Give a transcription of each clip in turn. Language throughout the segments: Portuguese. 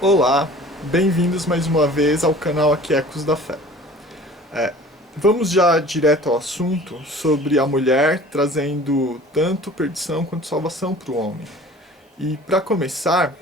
Olá, bem-vindos mais uma vez ao canal aqui Ecos da Fé. Vamos já direto ao assunto sobre a mulher trazendo tanto perdição quanto salvação para o homem. E para começar,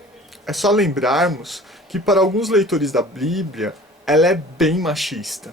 é só lembrarmos que para alguns leitores da Bíblia ela é bem machista.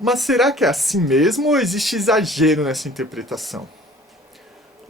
Mas será que é assim mesmo ou existe exagero nessa interpretação?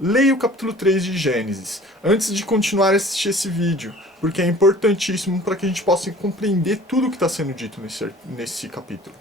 Leia o capítulo 3 de Gênesis, antes de continuar a assistir esse vídeo, porque é importantíssimo para que a gente possa compreender tudo o que está sendo dito nesse capítulo.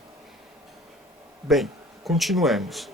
Bem, continuemos.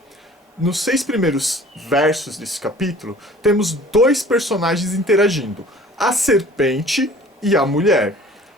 Nos 6 primeiros versos desse capítulo, temos dois personagens interagindo, a serpente e a mulher.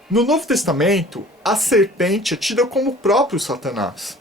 No Novo Testamento, a serpente é tida como o próprio Satanás.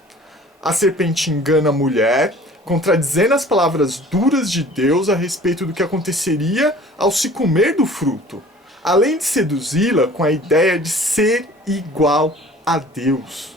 A serpente engana a mulher, contradizendo as palavras duras de Deus a respeito do que aconteceria ao se comer do fruto, além de seduzi-la com a ideia de ser igual a Deus.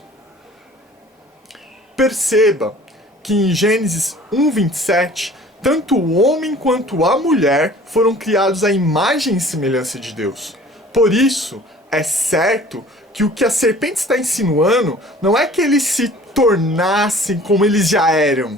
Perceba que em Gênesis 1:27, tanto o homem quanto a mulher foram criados à imagem e semelhança de Deus. Por isso, é certo que o que a serpente está insinuando não é que eles se tornassem como eles já eram,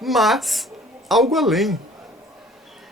mas algo além.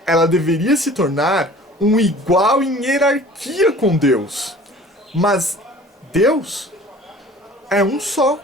Ela deveria se tornar um igual em hierarquia com Deus. Mas Deus é um só.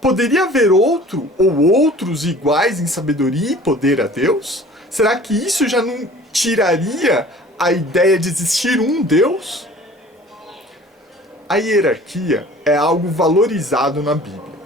Poderia haver outro ou outros iguais em sabedoria e poder a Deus? Será que isso já não tiraria a ideia de existir um Deus? A hierarquia é algo valorizado na Bíblia.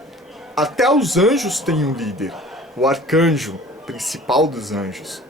Até os anjos têm um líder, o arcanjo, principal dos anjos.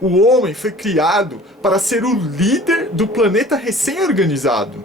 O homem foi criado para ser o líder do planeta recém-organizado.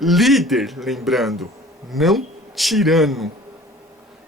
Líder, lembrando, não tirano.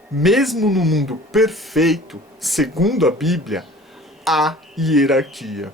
Mesmo no mundo perfeito, segundo a Bíblia, há hierarquia.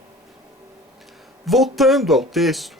Voltando ao texto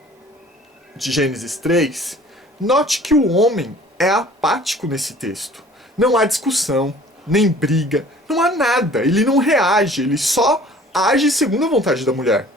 de Gênesis 3, note que o homem é apático nesse texto. Não há discussão, nem briga, não há nada. Ele não reage, ele só age segundo a vontade da mulher.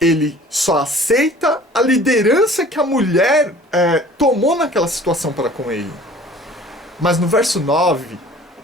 Ele só aceita a liderança que a mulher tomou naquela situação para com ele. Mas no verso 9,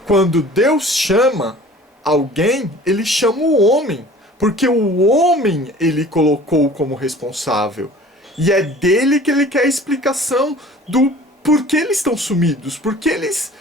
quando Deus chama alguém, ele chama o homem, porque o homem ele colocou como responsável. E é dele que ele quer a explicação do porquê eles estão sumidos, porque eles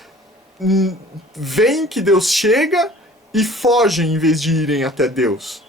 veem que Deus chega e fogem em vez de irem até Deus.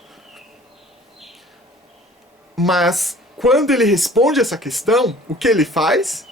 Mas quando ele responde essa questão, o que ele faz?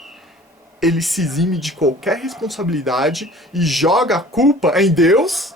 Ele se exime de qualquer responsabilidade e joga a culpa em Deus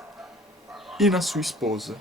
e na sua esposa.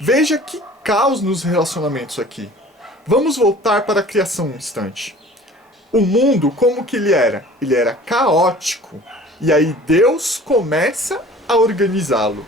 Veja que caos nos relacionamentos aqui. Vamos voltar para a criação um instante. O mundo, como que ele era? Ele era caótico. E aí Deus começa a organizá-lo.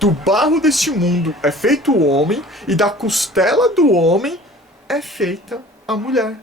Do barro deste mundo é feito o homem, e da costela do homem é feita a mulher,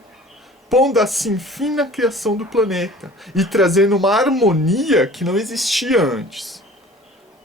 pondo assim fim na criação do planeta e trazendo uma harmonia que não existia antes.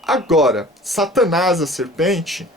Agora, Satanás, a serpente,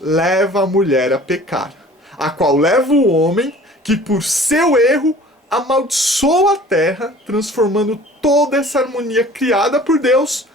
leva a mulher a pecar, a qual leva o homem que, por seu erro, amaldiçoa a terra, transformando toda essa harmonia criada por Deus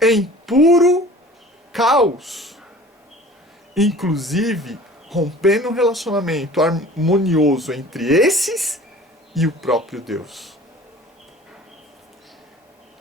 em puro caos. Inclusive, rompendo um relacionamento harmonioso entre esses e o próprio Deus.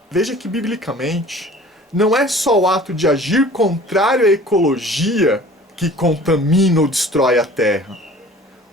Veja que, biblicamente, não é só o ato de agir contrário à ecologia que contamina ou destrói a terra.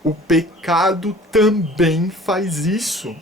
O pecado também faz isso.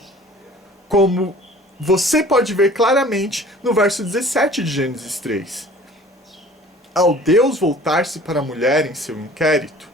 Como você pode ver claramente no verso 17 de Gênesis 3. Ao Deus voltar-se para a mulher em seu inquérito,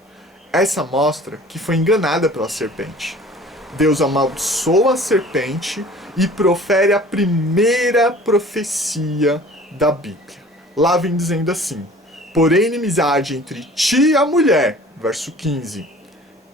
essa mostra que foi enganada pela serpente. Deus amaldiçoa a serpente e profere a primeira profecia da Bíblia. Lá vem dizendo assim: porém inimizade entre ti e a mulher, verso 15,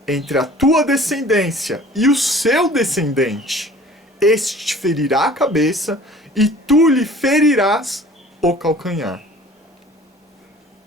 entre a tua descendência e o seu descendente, este te ferirá a cabeça e tu lhe ferirás o calcanhar.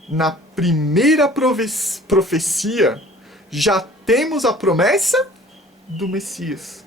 Na primeira profecia já temos a promessa do Messias.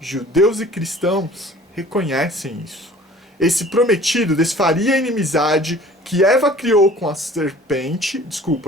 Judeus e cristãos reconhecem isso. Esse prometido desfaria a inimizade que Eva criou com a serpente,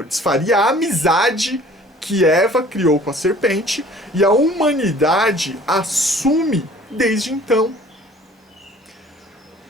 desfaria a amizade que Eva criou com a serpente, e a humanidade assume desde então.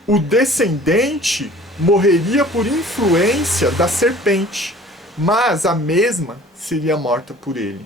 O descendente morreria por influência da serpente, mas a mesma seria morta por ele.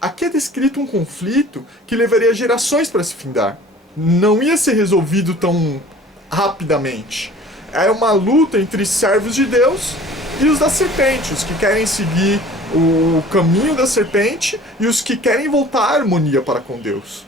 Aqui é descrito um conflito que levaria gerações para se findar. Não ia ser resolvido tão rapidamente. É uma luta entre servos de Deus e os da serpente, os que querem seguir o caminho da serpente e os que querem voltar à harmonia para com Deus.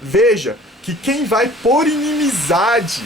Veja que quem vai por inimizade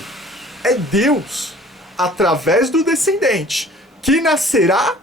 é Deus, através do descendente, que nascerá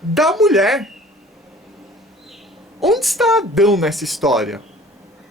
da mulher. Onde está Adão nessa história?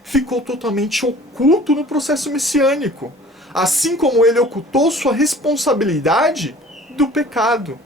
Ficou totalmente oculto no processo messiânico, assim como ele ocultou sua responsabilidade do pecado.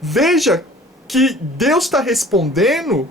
Veja que Deus está respondendo,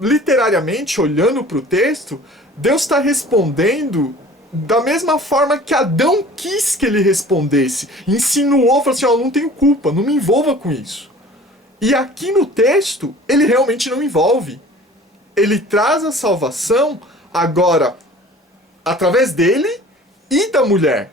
literariamente, olhando para o texto, Deus está respondendo da mesma forma que Adão quis que ele respondesse. Insinuou, falou assim, não tenho culpa, não me envolva com isso. E aqui no texto, ele realmente não envolve. Ele traz a salvação, agora, através dele e da mulher.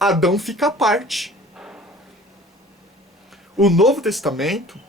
Adão fica à parte. O Novo Testamento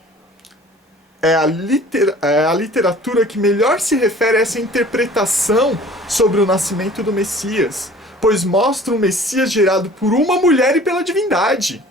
é a literatura que melhor se refere a essa interpretação sobre o nascimento do Messias, pois mostra um Messias gerado por uma mulher e pela divindade.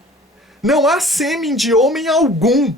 Não há sêmen de homem algum,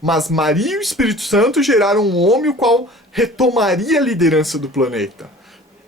mas Maria e o Espírito Santo geraram um homem o qual retomaria a liderança do planeta,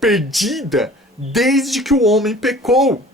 perdida desde que o homem pecou.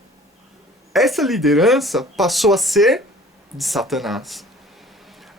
Essa liderança passou a ser de Satanás.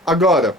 Agora,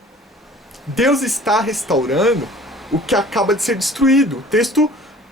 Deus está restaurando o que acaba de ser destruído. O texto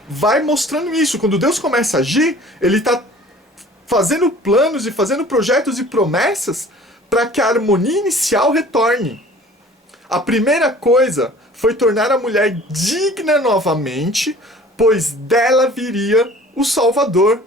vai mostrando isso. Quando Deus começa a agir, ele está fazendo planos e fazendo projetos e promessas para que a harmonia inicial retorne. A primeira coisa foi tornar a mulher digna novamente, pois dela viria o Salvador.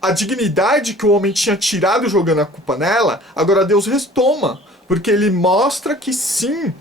A dignidade que o homem tinha tirado jogando a culpa nela, agora Deus retoma, porque ele mostra que sim,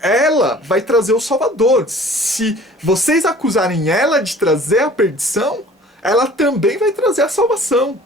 ela vai trazer o Salvador. Se vocês acusarem ela de trazer a perdição, ela também vai trazer a salvação.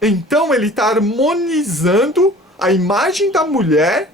Então ele está harmonizando a imagem da mulher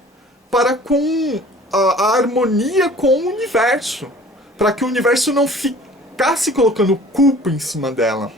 para com a harmonia com o universo, para que o universo não ficasse colocando culpa em cima dela.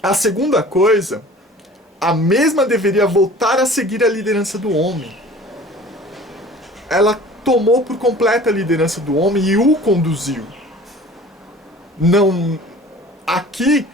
A segunda coisa, a mesma deveria voltar a seguir a liderança do homem. Ela tomou por completa a liderança do homem e o conduziu. Não, aqui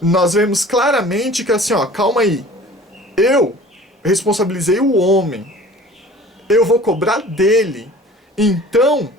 nós vemos claramente que assim, calma aí. Eu responsabilizei o homem. Eu vou cobrar dele. Então,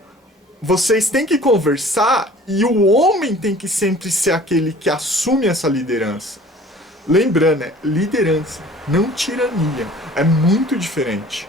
vocês têm que conversar e o homem tem que sempre ser aquele que assume essa liderança. Lembrando, liderança, não tirania. É muito diferente.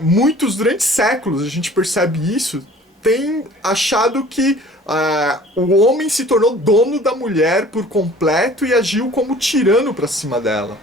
Muitos, durante séculos, a gente percebe isso, têm achado que o homem se tornou dono da mulher por completo e agiu como tirano para cima dela.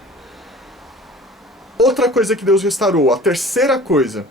Outra coisa que Deus restaurou, a terceira coisa,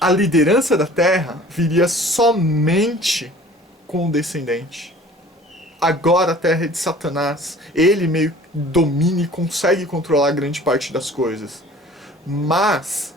a liderança da terra viria somente com o descendente. Agora a terra é de Satanás, ele meio que domina e consegue controlar grande parte das coisas. Mas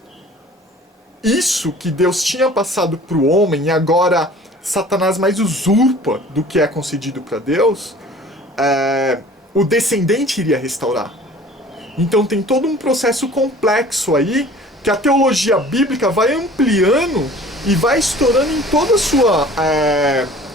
isso que Deus tinha passado para o homem e agora Satanás mais usurpa do que é concedido para Deus, o descendente iria restaurar. Então tem todo um processo complexo aí que a teologia bíblica vai ampliando e vai estourando em toda a sua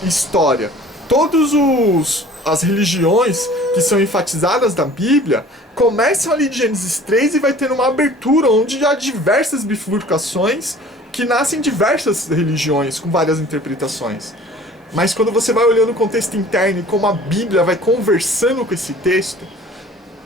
história. Todas as religiões que são enfatizadas na Bíblia começam ali de Gênesis 3 e vai tendo uma abertura onde há diversas bifurcações que nascem diversas religiões com várias interpretações. Mas quando você vai olhando o contexto interno e como a Bíblia vai conversando com esse texto,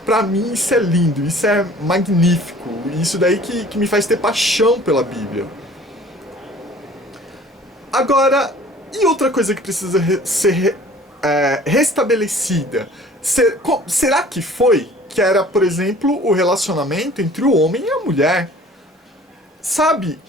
pra mim isso é lindo, isso é magnífico, isso daí que me faz ter paixão pela Bíblia. Agora, e outra coisa que precisa ser restabelecida? Será que foi? Que era, por exemplo, o relacionamento entre o homem e a mulher. Sabe,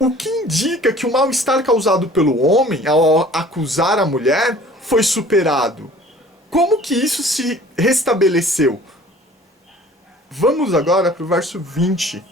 o que indica que o mal-estar causado pelo homem ao acusar a mulher foi superado? Como que isso se restabeleceu? Vamos agora para o verso 20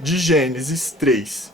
de Gênesis 3.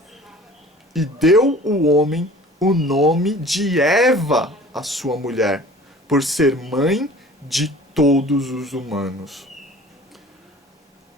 E deu o homem o nome de Eva, a sua mulher, por ser mãe de todos os humanos.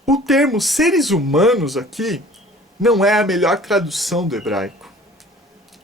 O termo seres humanos aqui não é a melhor tradução do hebraico.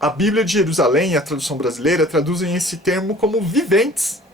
A Bíblia de Jerusalém e a tradução brasileira traduzem esse termo como viventes,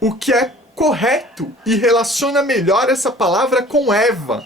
o que é correto e relaciona melhor essa palavra com Eva,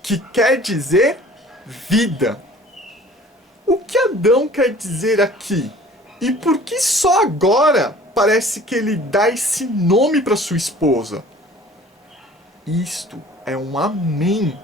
que quer dizer vida. O que Adão quer dizer aqui? E por que só agora parece que ele dá esse nome para sua esposa? Isto é um amém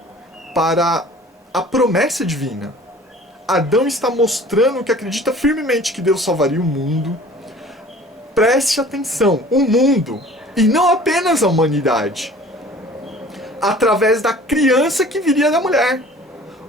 para a promessa divina. Adão está mostrando que acredita firmemente que Deus salvaria o mundo. Preste atenção, o mundo, e não apenas a humanidade, através da criança que viria da mulher.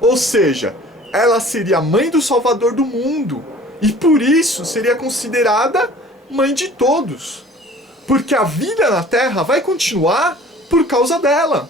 Ou seja, ela seria a mãe do Salvador do mundo, e por isso seria considerada mãe de todos. Porque a vida na Terra vai continuar por causa dela.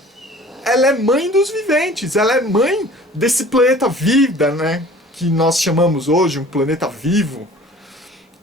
Ela é mãe dos viventes, ela é mãe desse planeta vida, né? Que nós chamamos hoje um planeta vivo.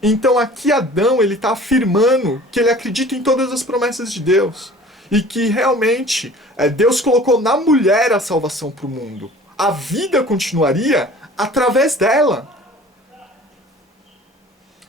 Então aqui Adão ele está afirmando que ele acredita em todas as promessas de Deus. E que realmente Deus colocou na mulher a salvação para o mundo. A vida continuaria através dela.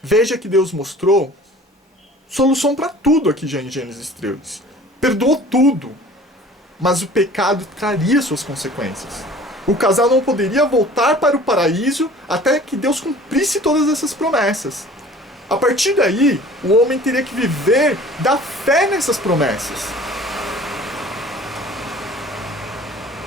Veja que Deus mostrou solução para tudo aqui já em Gênesis 3. Perdoou tudo. Mas o pecado traria suas consequências. O casal não poderia voltar para o paraíso até que Deus cumprisse todas essas promessas. A partir daí, o homem teria que viver da fé nessas promessas.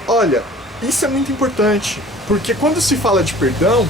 Olha, isso é muito importante, porque quando se fala de perdão,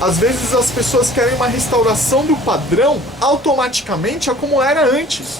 às vezes as pessoas querem uma restauração do padrão automaticamente a como era antes.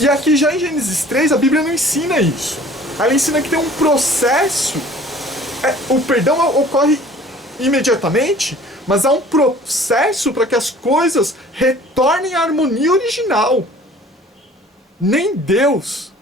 E aqui já em Gênesis 3 a Bíblia não ensina isso. Ela ensina que tem um processo. O perdão ocorre imediatamente, mas há um processo para que as coisas retornem à harmonia original. Nem Deus,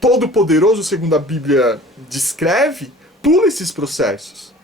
Todo-Poderoso, segundo a Bíblia descreve, pula esses processos.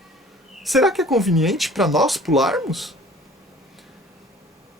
Será que é conveniente para nós pularmos?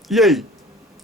E aí?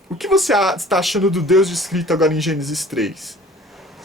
O que você está achando do Deus descrito agora em Gênesis 3?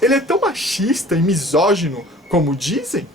Ele é tão machista e misógino como dizem?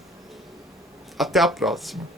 Até a próxima.